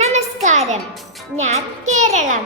നമസ്കാരം. ഞാൻ കേരളം.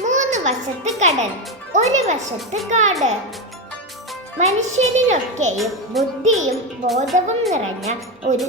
3 വശത്ത് കടൽ, ഒരു വശത്ത് കാട്. മനുഷ്യരിലൊക്കെയും ബുദ്ധിയും ബോധവും നിറഞ്ഞ ഒരു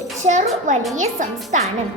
വലിയ സംസ്ഥാനം.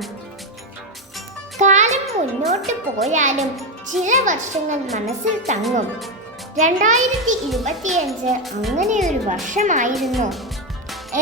കാലം മുന്നോട്ട് പോയാലും ചില വർഷങ്ങൾ മനസ്സിൽ തങ്ങും. 2025 അങ്ങനെയൊരു വർഷമായിരുന്നു.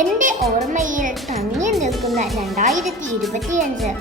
എൻ്റെ ഓർമ്മയിൽ തങ്ങി നിൽക്കുന്ന 2025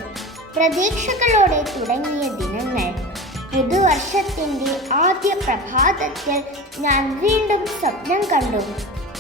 പ്രതീക്ഷകളോടെ തുടങ്ങിയ ദിനങ്ങൾ. പുതുവർഷത്തിൻ്റെ ആദ്യ പ്രഭാതത്തിൽ ഞാൻ വീണ്ടും സ്വപ്നം കണ്ടു.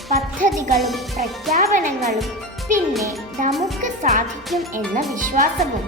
പദ്ധതികളും പ്രഖ്യാപനങ്ങളും, പിന്നെ നമുക്ക് സാധിക്കും എന്ന വിശ്വാസവും.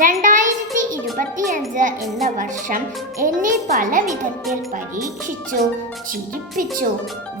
2025 എന്ന വർഷം എന്നെ പല വിധത്തിൽ പരീക്ഷിച്ചു, ചിരിപ്പിച്ചു,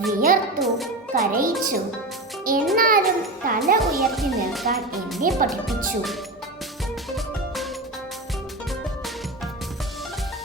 വിയർത്തു, കരയിച്ചു. എന്നാലും തല ഉയർത്തി നിൽക്കാൻ എന്നെ പഠിപ്പിച്ചു.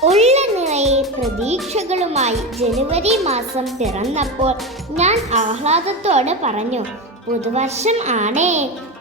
ഉള്ള നിറയെ പ്രതീക്ഷകളുമായി ജനുവരി മാസം പിറന്നപ്പോൾ ഞാൻ ആഹ്ലാദത്തോടെ പറഞ്ഞു, പുതുവർഷം ആണേ,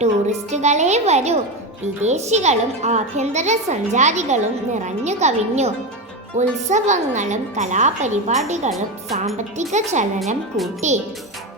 ടൂറിസ്റ്റുകളെ വരൂ. വിദേശികളും ആഭ്യന്തര സഞ്ചാരികളും നിറഞ്ഞു കവിഞ്ഞു. ഉത്സവങ്ങളും കലാപരിപാടികളും സാമ്പത്തിക ചലനം കൂട്ടി.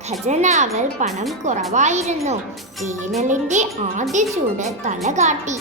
ഖജനാവിൽ പണം കുറവായിരുന്നു. വേനലിന്റെ ആദ്യ ചൂട് തലകാട്ടി.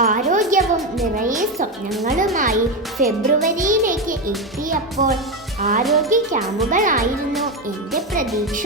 ആരോഗ്യവും നിറയെ സ്വപ്നങ്ങളുമായി ഫെബ്രുവരിയിലേക്ക് എത്തിയപ്പോൾ ആരോഗ്യ ക്യാമ്പുകളായിരുന്നു എൻ്റെ പ്രതീക്ഷ.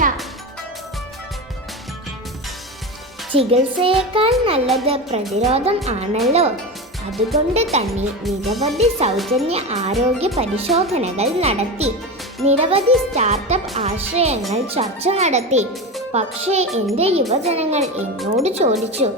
ചികിത്സയേക്കാൾ നല്ലത് പ്രതിരോധം ആണല്ലോ. അതുകൊണ്ട് തന്നെ നിരവധി സൗജന്യ ആരോഗ്യ പരിശോധനകൾ നടത്തി. നിരവധി സ്റ്റാർട്ടപ്പ് ആശ്രയങ്ങൾ ചർച്ച നടത്തി. പക്ഷേ എൻ്റെ യുവജനങ്ങൾ എന്നോട് ചോദിച്ചു,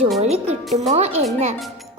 ജോലി കിട്ടുമോ എന്ന്.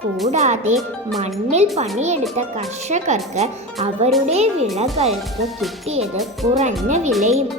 കൂടാതെ മണ്ണിൽ പണിയെടുത്ത കർഷകർക്ക് അവരുടെ വിളകൾക്ക് കിട്ടിയത് കുറഞ്ഞ വിലയും.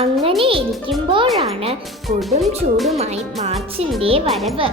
അങ്ങനെ ഇരിക്കുമ്പോഴാണ് കൊടും ചൂടുമായി മാർച്ചിൻ്റെ വരവ്.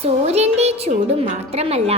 സൂര്യൻ്റെ ചൂട് മാത്രമല്ല,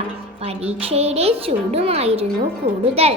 പരീക്ഷയുടെ ചൂടുമായിരുന്നു കൂടുതൽ.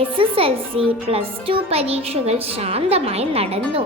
SSLC, +2 പരീക്ഷകൾ ശാന്തമായി നടന്നു.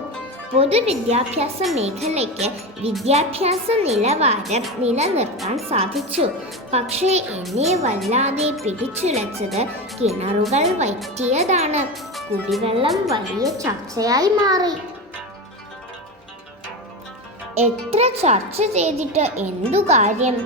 പൊതുവിദ്യാഭ്യാസ മേഖലയ്ക്ക് വിദ്യാഭ്യാസ നിലവാരം നിലനിർത്താൻ സാധിച്ചു. പക്ഷേ എന്നെ വല്ലാതെ പിടിച്ചുലച്ചത് കിണറുകൾ വറ്റിയതാണ്. കുടിവെള്ളം വലിയ ചർച്ചയായി മാറി. എത്ര ചർച്ച ചെയ്തിട്ട് എന്തു കാര്യം?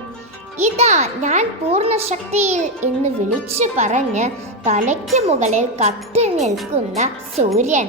ഇതാ ഞാൻ പൂർണ്ണശക്തിയിൽ എന്ന് വിളിച്ചു പറഞ്ഞ് തലയ്ക്ക് മുകളിൽ കത്തി നിൽക്കുന്ന സൂര്യൻ.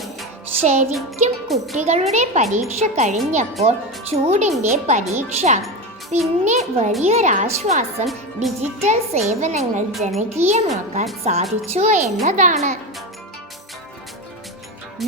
ശരിക്കും കുട്ടികളുടെ പരീക്ഷ കഴിഞ്ഞപ്പോൾ ചൂടിൻ്റെ പരീക്ഷ. പിന്നെ വലിയൊരാശ്വാസം, ഡിജിറ്റൽ സേവനങ്ങൾ ജനകീയമാക്കാൻ സാധിച്ചു എന്നതാണ്.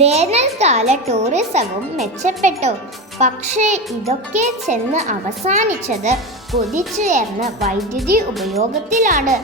വേനൽക്കാല ടൂറിസവും മെച്ചപ്പെട്ടു. പക്ഷേ ഇതൊക്കെ ചെന്ന് അവസാനിച്ചത് കുതിച്ചുയർന്ന വൈദ്യുതി ഉപയോഗത്തിലാണ്.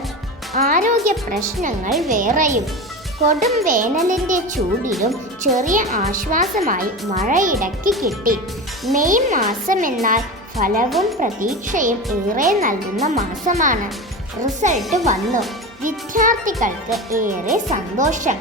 ആരോഗ്യ പ്രശ്നങ്ങൾ വേറെയും. കൊടും വേനലിൻ്റെ ചൂടിലും ചെറിയ ആശ്വാസമായി മഴയിടയ്ക്ക് കിട്ടി. മെയ് മാസമെന്നാൽ ഫലവും പ്രതീക്ഷയും ഏറെ നൽകുന്ന മാസമാണ്. റിസൾട്ട് വന്നു. വിദ്യാർത്ഥികൾക്ക് ഏറെ സന്തോഷം.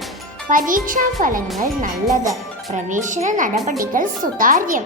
പരീക്ഷാഫലങ്ങൾ നല്ലത്. പ്രവേശന നടപടികൾ സുതാര്യം.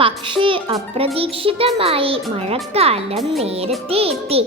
പക്ഷേ അപ്രതീക്ഷിതമായി മഴക്കാലം നേരത്തെ എത്തി.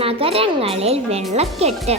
നഗരങ്ങളിൽ വെള്ളക്കെട്ട്.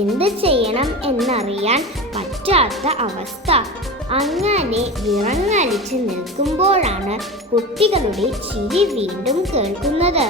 എന്ത് ചെയ്യണം എന്നറിയാൻ പറ്റാത്ത അവസ്ഥ. അങ്ങനെ വിറങ്ങലിച്ച് നിൽക്കുമ്പോഴാണ് കുട്ടികളുടെ ചിരി വീണ്ടും കേൾക്കുന്നത്.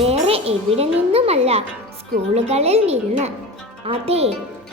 വേറെ എവിടെ നിന്നുമല്ല, സ്കൂളുകളിൽ നിന്ന്. അതെ,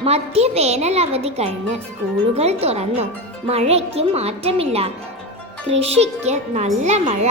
മധ്യവേനൽ അവധി കഴിഞ്ഞ് സ്കൂളുകൾ തുറന്നു. മഴയ്ക്ക് മാറ്റമില്ല. കൃഷിക്ക് നല്ല മഴ.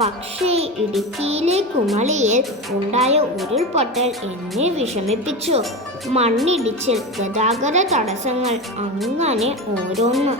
പക്ഷേ ഇടുക്കിയിലെ കുമളിയിൽ ഉണ്ടായ ഉരുൾപൊട്ടൽ എന്നെ വിഷമിപ്പിച്ചു. മണ്ണിടിച്ചിൽ, ഗതാഗത തടസ്സങ്ങൾ, അങ്ങനെ ഓരോന്ന്.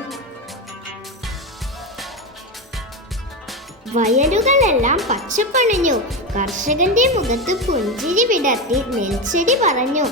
വയലുകളെല്ലാം പച്ചപ്പണിഞ്ഞു. കർഷകന്റെ മുഖത്ത് പുഞ്ചിരി വിടർത്തി നെൽച്ചെടി പറഞ്ഞു,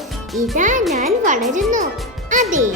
ഇതാ ഞാൻ വളരുന്നു. അതെ,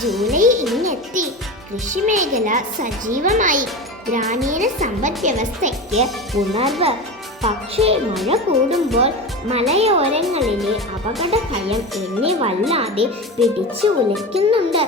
ജൂലൈ ഇങ്ങെത്തി. കൃഷിമേഖല സജീവമായി. ഗ്രാമീണ സമ്പദ് വ്യവസ്ഥയ്ക്ക് ഉണർവ്. പക്ഷേ മഴ കൂടുമ്പോൾ മലയോരങ്ങളിലെ അപകട ഭയം എന്നെ വല്ലാതെ പിടിച്ചു ഉലയ്ക്കുന്നുണ്ട്.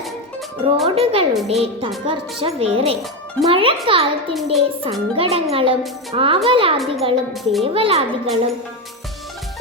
റോഡുകളുടെ തകർച്ച വേറെ. മഴക്കാലത്തിൻ്റെ സങ്കടങ്ങളും ആവലാതികളും വേവലാതികളും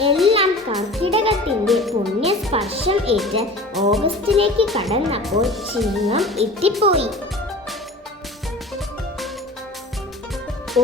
എല്ലാം കർക്കിടകത്തിൻ്റെ പുണ്യസ്പർശം ഏറ്റ് ഓഗസ്റ്റിലേക്ക് കടന്നപ്പോൾ ചിങ്ങം എത്തിപ്പോയി.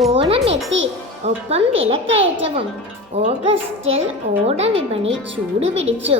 ഓണം എത്തി, ഒപ്പം വിലക്കയറ്റവും. ഓഗസ്റ്റിൽ ഓണവിപണി ചൂടുപിടിച്ചു.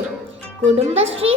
കുടുംബശ്രീ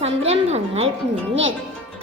സംരംഭങ്ങൾ മുന്നിൽ.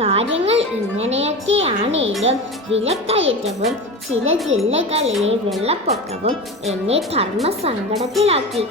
കാര്യങ്ങൾ ഇങ്ങനെയൊക്കെയാണേലും വിലക്കയറ്റവും ചില ജില്ലകളിലെ വെള്ളപ്പൊക്കവും എന്നെ ധർമ്മസങ്കടത്തിലാക്കി.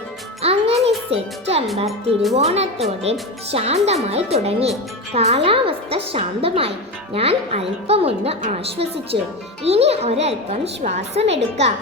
അങ്ങനെ സെപ്റ്റംബർ തിരുവോണത്തോടെ ശാന്തമായി തുടങ്ങി. കാലാവസ്ഥ ശാന്തമായി. ഞാൻ അല്പമൊന്ന് ആശ്വസിച്ചു. ഇനി ഒരൽപ്പം ശ്വാസമെടുക്കാം.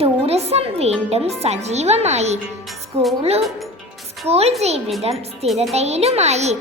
ടൂറിസം വീണ്ടും സജീവമായി. സ്കൂൾ ജീവിതം സ്ഥിരതയിലുമായി.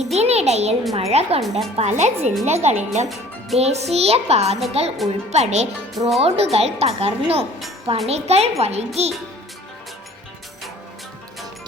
ഇതിനിടയിൽ മഴ കൊണ്ട് പല ജില്ലകളിലും ദേശീയ പാതകൾ ഉൾപ്പെടെ റോഡുകൾ തകർന്നു. പണികൾ വൈകി.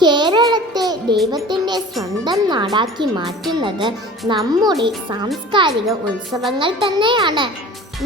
കേരളത്തെ ദൈവത്തിൻ്റെ സ്വന്തം നാടാക്കി മാറ്റുന്നത് നമ്മുടെ സാംസ്കാരിക ഉത്സവങ്ങൾ തന്നെയാണ്.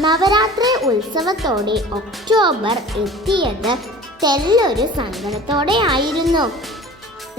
നവരാത്രി ഉത്സവത്തോടെ ഒക്ടോബർ എത്തിയത് തെല്ലൊരു സങ്കടത്തോടെ ആയിരുന്നു.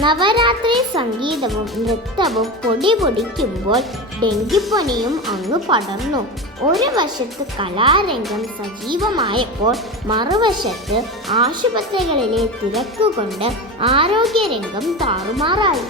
നവരാത്രി സംഗീതവും നൃത്തവും പൊടിപൊടിക്കുമ്പോൾ ഡെങ്കിപ്പനിയും അങ്ങ് പടർന്നു. ഒരു വശത്ത് കലാരംഗം സജീവമായപ്പോൾ മറുവശത്ത് ആശുപത്രികളിലെ തിരക്കുകൊണ്ട് ആരോഗ്യരംഗം താറുമാറായി.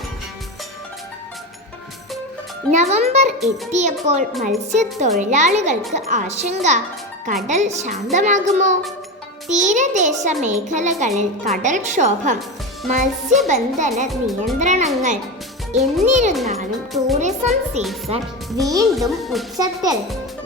നവംബർ എത്തിയപ്പോൾ മത്സ്യത്തൊഴിലാളികൾക്ക് ആശങ്ക. കടൽ ശാന്തമാകുമോ? തീരദേശ മേഖലകളിൽ കടൽക്ഷോഭം, മത്സ്യബന്ധന നിയന്ത്രണങ്ങൾ. എന്നിരുന്നാലും ടൂറിസം സീസൺ വീണ്ടും ഉച്ചത്തിൽ.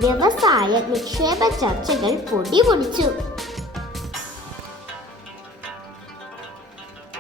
വ്യവസായ നിക്ഷേപ ചർച്ചകൾ പൊടിപൊടിച്ചു.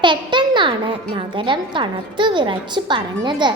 പെട്ടെന്നാണ് നഗരം തണുത്തു വിറച്ചു പറഞ്ഞത്.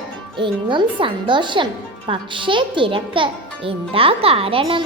എങ്ങും സന്തോഷം, പക്ഷേ തിരക്ക്. എന്താ കാരണം?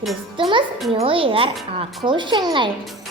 ക്രിസ്തുമസ്, ന്യൂ ഇയർ ആഘോഷങ്ങൾ.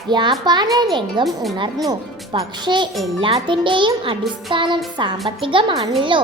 വ്യാപാര രംഗം ഉണർന്നു. പക്ഷേ എല്ലാത്തിൻ്റെയും അടിസ്ഥാനം സാമ്പത്തികമാണല്ലോ.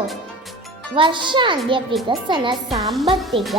വർഷാന്ത്യ വികസന സാമ്പത്തിക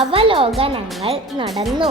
അവലോകനങ്ങൾ നടന്നു.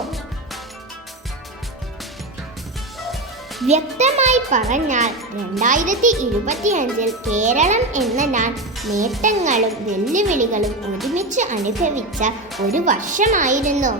വ്യക്തമായി പറഞ്ഞാൽ 2025 കേരളം എന്ന ഞാൻ നേട്ടങ്ങളും വെല്ലുവിളികളും ഒരുമിച്ച് അനുഭവിച്ച ഒരു വർഷമായിരുന്നു.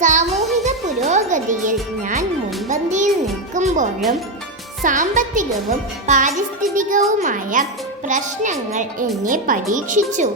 സാമൂഹിക പുരോഗതിയിൽ ഞാൻ മുൻപന്തിയിൽ നിൽക്കുമ്പോഴും സാമ്പത്തികവും പാരിസ്ഥിതികവുമായ പ്രശ്നങ്ങൾ എന്നെ പരീക്ഷിച്ചു.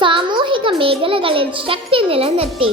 സാമൂഹിക മേഖലകളിൽ ശക്തി നിലനിർത്തി.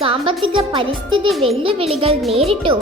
സാമ്പത്തിക പരിസ്ഥിതി വെല്ലുവിളികൾ നേരിട്ടു.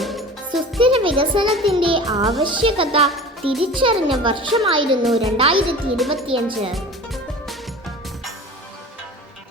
സുസ്ഥിര വികസനത്തിൻ്റെ ആവശ്യകത തിരിച്ചറിഞ്ഞ വർഷമായിരുന്നു 2025.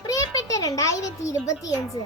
പ്രിയപ്പെട്ട 2025,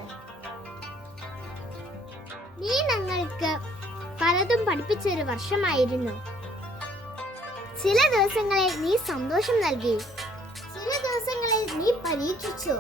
നീ ഞങ്ങൾക്ക് പലതും പഠിപ്പിച്ചൊരു വർഷമായിരുന്നു. ചില ദിവസങ്ങളിൽ നീ സന്തോഷം നൽകി, ചില ദിവസങ്ങളിൽ നീ പരീക്ഷിച്ചു.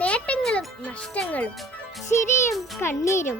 നേട്ടങ്ങളും നഷ്ടങ്ങളും, ചിരിയും കണ്ണീരും,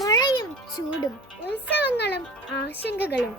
മഴയും ചൂടും, ഉത്സവങ്ങളും ആശങ്കകളും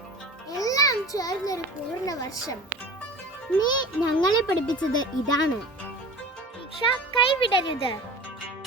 എല്ലാം ചേർന്നൊരു പൂർണ്ണ വർഷം. നീ ഞങ്ങളെ പഠിപ്പിച്ചത് ഇതാണ്: ശിക്ഷ കൈവിടരുത്,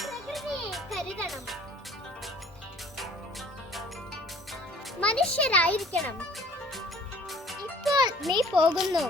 പ്രകൃതിയെ കരുതണം, മനുഷ്യരായിരിക്കണം. ഇപ്പോൾ നീ പോകുന്നു.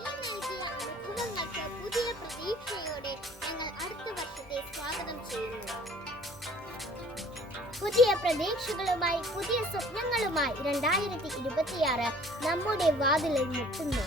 നീ നൽകിയ അനുഭവങ്ങൾക്ക് പുതിയ പ്രതീക്ഷയോടെ ഞങ്ങൾ അടുത്ത വർഷത്തെ സ്വാഗതം ചെയ്യുന്നു. പുതിയ പ്രതീക്ഷകളുമായി, പുതിയ സ്വപ്നങ്ങളുമായി 2026 നമ്മുടെ വാതിലിൽ മുട്ടുന്നു.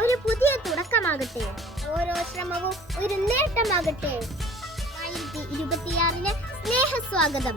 ഒരു പുതിയ തുടക്കമാകട്ടെ, ഓരോ ശ്രമവും ഒരു നേട്ടമാകട്ടെ. 2026 സ്നേഹസ്വാഗതം.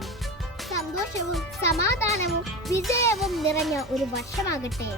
സന്തോഷവും സമാധാനവും വിജയവും നിറഞ്ഞ ഒരു വർഷമാകട്ടെ.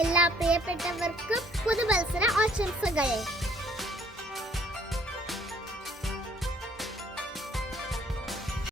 എല്ലാ പ്രിയപ്പെട്ടവർക്കും പുതുവത്സര ആശംസകൾ.